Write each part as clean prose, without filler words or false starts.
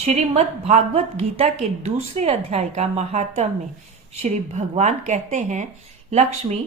श्रीमद् भागवत गीता के दूसरे अध्याय का महात्म्य में श्री भगवान कहते हैं, लक्ष्मी,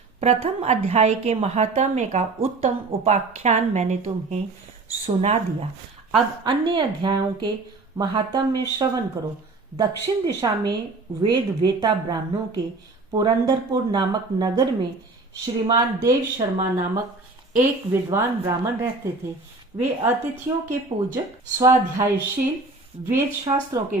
प्रथम अध्याय के महात्म्य का उत्तम उपाख्यान मैंने तुम्हें सुना दिया। अब अन्य अध्यायों के महात्म्य श्रवण करो। दक्षिण दिशा में वेद वेता ब्राह्मणों के पुरंदरपुर नामक नगर में श्रीमान देव शर्मा नामक एक विद्वान ब्राह्मण रहते थे। वे अतिथियों के पूजक, स्वाध्यायशील, वेद शास्त्रों के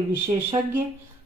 विशेषज्ञ,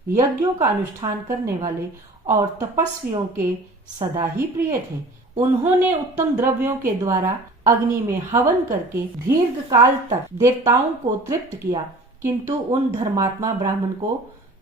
यज्ञों का अनुष्ठान करने वाले और तपस्वियों के सदा ही प्रिय थे। उन्होंने उत्तम द्रव्यों के द्वारा अग्नि में हवन करके दीर्घ काल तक देवताओं को तृप्त किया, किंतु उन धर्मात्मा ब्राह्मण को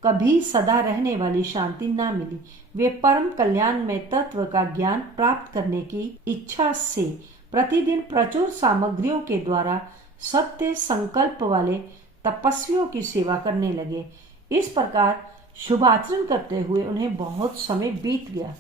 कभी सदा रहने वाली शांति न मिली। वे परम कल्याण में तत्व का ज्ञान प्राप्त करने की इच्छा से प्रतिदिन प्रचुर सामग्रियों के द्वारा सत्य संकल्प वाले तपस्वियों की सेवा करने लगे। इस प्रकार शुभ आचरण करते हुए उन्हें बहुत समय बीत गया।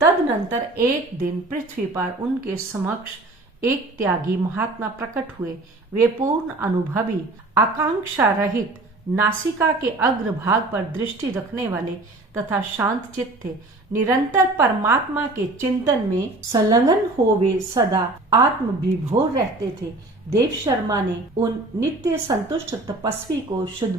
तदनंतर एक दिन पृथ्वी पर उनके समक्ष एक त्यागी महात्मा प्रकट हुए। वे पूर्ण अनुभवी, आकांक्षा रहित, नासिका के अग्र भाग पर दृष्टि रखने वाले तथा शांत चित्त थे। निरंतर परमात्मा के चिंतन में संलग्न हो वे सदा आत्म विभोर रहते थे। देव शर्मा ने उन नित्य संतुष्ट तपस्वी को शुद्ध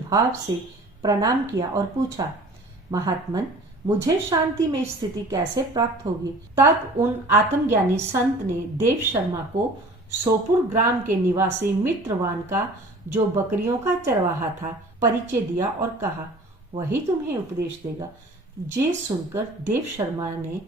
भाव से प्रणाम किया और पूछा, महात्मन, मुझे शांति में स्थिति कैसे प्राप्त होगी? तब उन आत्मज्ञानी संत ने देव शर्मा को सोपुर ग्राम के निवासी मित्रवान का, जो बकरियों का चरवाहा था, परिचय दिया और कहा, वही तुम्हें उपदेश देगा। ये सुनकर देव शर्मा ने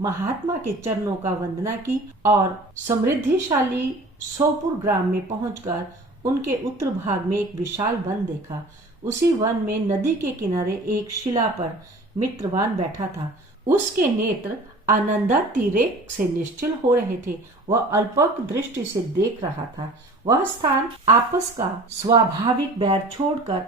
महात्मा के चरणों का वंदना की और समृद्धिशाली सोपुर ग्राम में पहुंचकर उनके उत्तर भाग में एक विशाल वन देखा। उसी वन में नदी के किनारे एक शिला पर मित्रवान बैठा था। उसके नेत्र आनंदातिरेक से निश्चल हो रहे थे। वह अल्पक दृष्टि से देख रहा था। वह स्थान आपस का स्वाभाविक बैर छोड़कर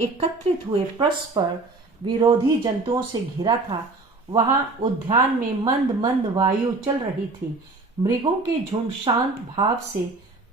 एकत्रित हुए परस्पर विरोधी जंतुओं से घिरा था। वहां उद्यान में मंद मंद वायु चल रही थी। मृगों के झुंड शांत भाव से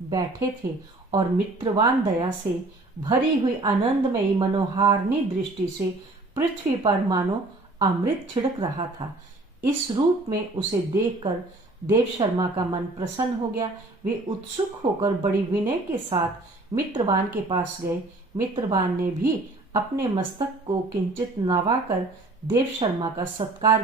बैठे थे और मित्रवान दया से भरी हुई आनंदमयी मनोहारिणी दृष्टि से पृथ्वी पर मानो अमृत छिड़क रहा था। इस रूप में उसे देखकर देव शर्मा का मन प्रसन्न हो गया। वे उत्सुक होकर बड़ी विनय के साथ मित्रवान के पास गए। मित्रवान ने भी अपने मस्तक को किंचित नवाकर देव शर्मा का सत्कार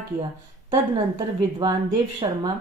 किया। तदनंतर विद्वान देव शर्मा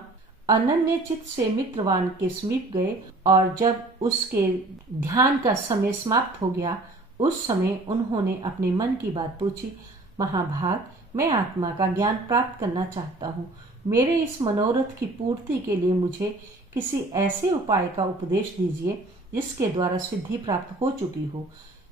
अनन्य चित्त से मित्रवान के समीप गए और जब उसके ध्यान का समय समाप्त हो गया, उस समय उन्होंने अपने मन की बात पूछी। महाभाग, मैं आत्मा का ज्ञान प्राप्त करना चाहता हूँ। मेरे इस मनोरथ की पूर्ति के लिए मुझे किसी ऐसे उपाय का उपदेश दीजिए जिसके द्वारा सिद्धि प्राप्त हो चुकी हो।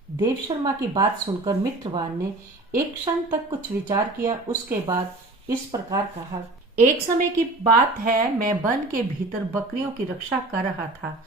देव शर्मा की बात सुनकर मित्रवान ने एक क्षण तक कुछ विचार किया। उसके बाद इस प्रकार कहा, एक समय की बात है, मैं वन के भीतर बकरियों की रक्षा कर रहा था।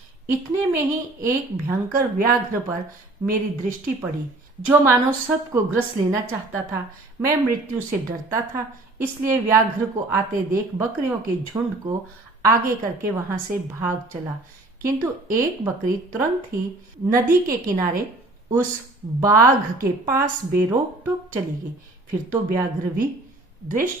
इतने में ही एक भयंकर व्याघ्र पर मेरी दृष्टि पड़ी, जो मानो सबको ग्रस लेना चाहता था। मैं मृत्यु से डरता था, इसलिए व्याघ्र को आते देख बकरियों के झुंड को आगे करके वहां से भाग चला। किंतु एक बकरी तुरंत ही नदी के किनारे उस बाघ के पास बेरोक टोक चली गई। फिर तो व्याघ्र भी द्वेष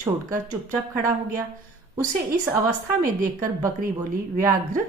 छोड़कर चुपचाप खड़ा हो गया। उसे इस अवस्था में देखकर बकरी बोली, व्याघ्र,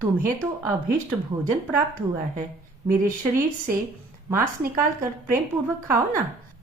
तुम्हें तो अभीष्ट भोजन प्राप्त हुआ है। मेरे शरीर से मांस निकालकर प्रेम पूर्वक खाओ ना।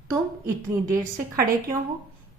तुम इतनी देर से खड़े क्यों हो?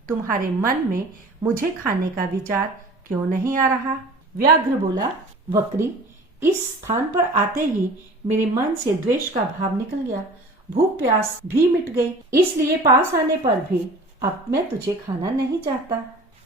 तुम्हारे मन में मुझे खाने का विचार क्यों नहीं आ रहा? व्याघ्र बोला, बकरी, इस स्थान पर आते ही मेरे मन से द्वेष का भाव निकल गया। भूख प्यास भी मिट गई, इसलिए पास आने पर भी अब मैं तुझे खाना नहीं चाहता।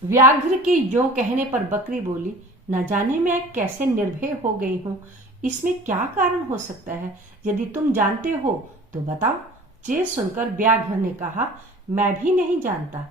व्याघ्र के यूं कहने पर बकरी बोली, न जाने मैं कैसे निर्भय हो गई हूँ। इसमें क्या कारण हो सकता है? यदि तुम जानते हो तो बताओ। ये सुनकर व्याघ्र ने कहा, मैं भी नहीं जानता।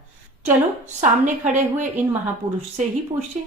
चलो सामने खड़े हुए इन महापुरुष से ही पूछे।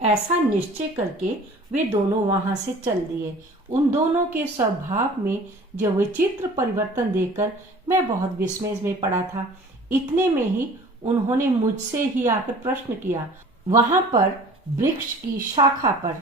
ऐसा निश्चय करके वे दोनों वहां से चल दिए। उन दोनों के स्वभाव में जो विचित्र परिवर्तन देखकर मैं बहुत विस्मय में पड़ा था। इतने में ही उन्होंने मुझसे ही आकर प्रश्न किया। वहां पर वृक्ष की शाखा पर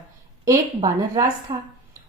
एक बानरराज था।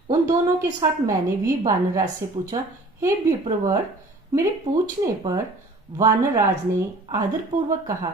उन दोनों के साथ मैंने भी बानरराज से पूछा, हे विप्रवर, मेरे पूछने पर वानरराज ने आदरपूर्वक कहा,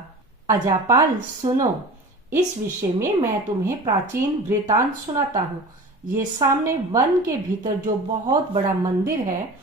अजापाल सुनो, इस विषय में मैं तुम्हें प्राचीन वृतांत सुनाता हूँ। ये सामने वन के भीतर जो बहुत बड़ा मंदिर है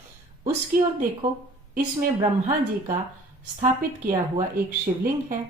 उसकी ओर देखो। इसमें ब्रह्मा जी का स्थापित किया हुआ एक शिवलिंग है।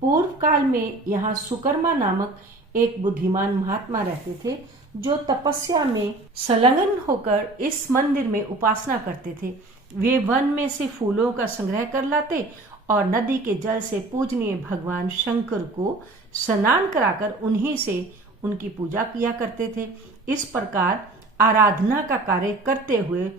पूर्व काल में यहाँ सुकर्मा नामक एक बुद्धिमान महात्मा रहते थे जो तपस्या में संलग्न होकर इस मंदिर में उपासना करते थे। वे वन में से फूलों का संग्रह कर लाते और नदी के जल से पूजनीय भगवान शंकर को स्नान कराकर उन्हीं से उनकी पूजा किया करते थे। इस प्रकार आराधना का कार्य करते हुए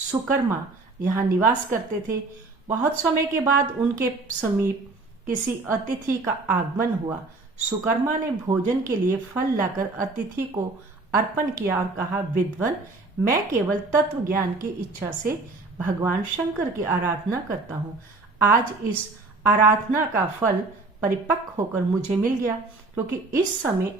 सुकर्मा यहाँ निवास करते थे। बहुत समय के बाद उनके समीप किसी अतिथि का आगमन हुआ। सुकर्मा ने भोजन के लिए फल लाकर अतिथि को अर्पण किया और कहा, विद्वान, मैं केवल तत्व ज्ञान की इच्छा से भगवान शंकर की आराधना करता हूँ। आज इस आराधना का फल परिपक्व होकर मुझे मिल गया, क्योंकि इस समय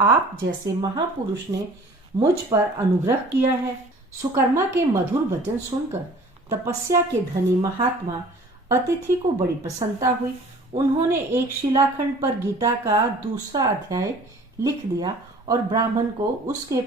आप जैसे महापुरुष ने मुझ पर अनुग्रह किया है। सुकर्मा के मधुर वचन सुनकर तपस्या के धनी महात्मा अतिथि को बड़ी प्रसन्नता हुई। उन्होंने एक शिलाखंड पर गीता का दूसरा अध्याय लिख दिया और ब्राह्मण को उसके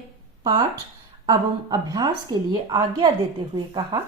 पाठ एवं अभ्यास के लिए आज्ञा देते हुए कहा,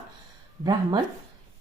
ब्राह्मण,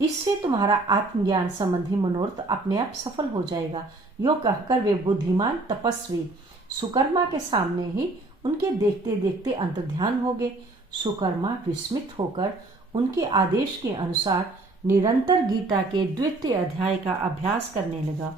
इससे तुम्हारा आत्मज्ञान संबंधी मनोरथ अपने आप सफल हो जाएगा। यो कहकर वे बुद्धिमान तपस्वी सुकर्मा के सामने ही उनके देखते देखते अंतर्ध्यान हो गए। सुकर्मा विस्मित होकर उनके आदेश के अनुसार निरंतर गीता के द्वितीय अध्याय का अभ्यास करने लगा।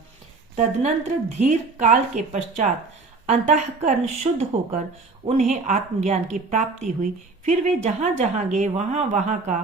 तदनंतर धीर काल के पश्चात अंतःकरण शुद्ध होकर उन्हें आत्मज्ञान की प्राप्ति हुई। फिर वे जहां जहां गए वहां वहां का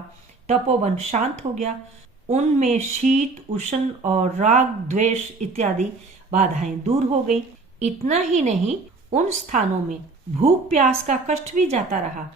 तपोवन शांत हो गया। उनमें शीत, उष्ण और राग, द्वेष इत्यादि बाधाएं दूर हो गई। इतना ही नहीं, उन स्थानों में भूख प्यास का कष्ट भी जाता रहा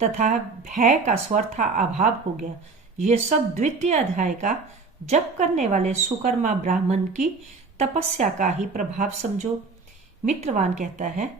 तथा भय का स्वथा अभाव हो गया। ये सब द्वितीय अध्याय का जप करने वाले सुकर्मा ब्राह्मण की तपस्या का ही प्रभाव समझो। मित्रवान कहता है,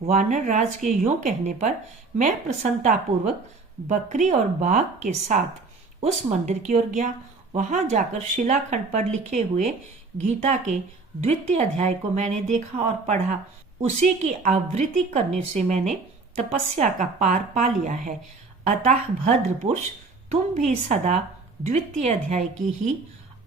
वानर राज के यूं कहने पर मैं प्रसन्नता पूर्वक बकरी और बाघ के साथ उस मंदिर की ओर गया। वहां जाकर शिलाखंड पर लिखे हुए गीता के द्वितीय अध्याय को मैंने देखा और पढ़ा। उसी की आवृत्ति करने से मैंने तपस्या का पार पा लिया है। अतः भद्रपुरुष, तुम भी सदा द्वितीय अध्याय की ही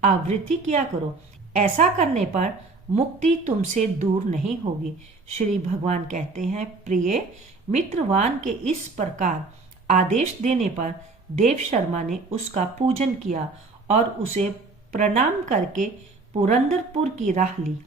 आवृत्ति किया करो। ऐसा करने पर मुक्ति तुमसे दूर नहीं होगी। श्री भगवान कहते हैं, प्रिय मित्रवान के इस प्रकार आदेश देने पर देव शर्मा ने उसका पूजन किया और उसे प्रणाम करके पुरंदरपुर की राह ली।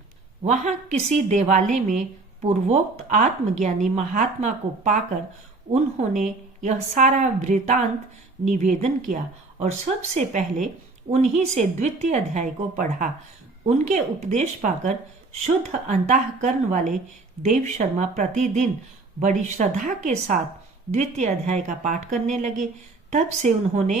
वहां किसी देवालय में पूर्वोक्त आत्मज्ञानी महात्मा को पाकर उन्होंने यह सारा वृतांत निवेदन किया और सबसे पहले उन्हीं से द्वितीय अध्याय को पढ़ा। उनके उपदेश पाकर शुद्ध अंतःकरण वाले देव शर्मा प्रतिदिन बड़ी श्रद्धा के साथ द्वितीय अध्याय का पाठ करने लगे। तब से उन्होंने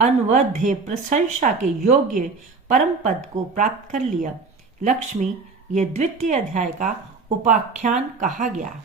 अनवद्य प्रशंसा के योग्य परम पद को प्राप्त कर लिया। लक्ष्मी, ये द्वितीय अध्याय का उपाख्यान कहा गया।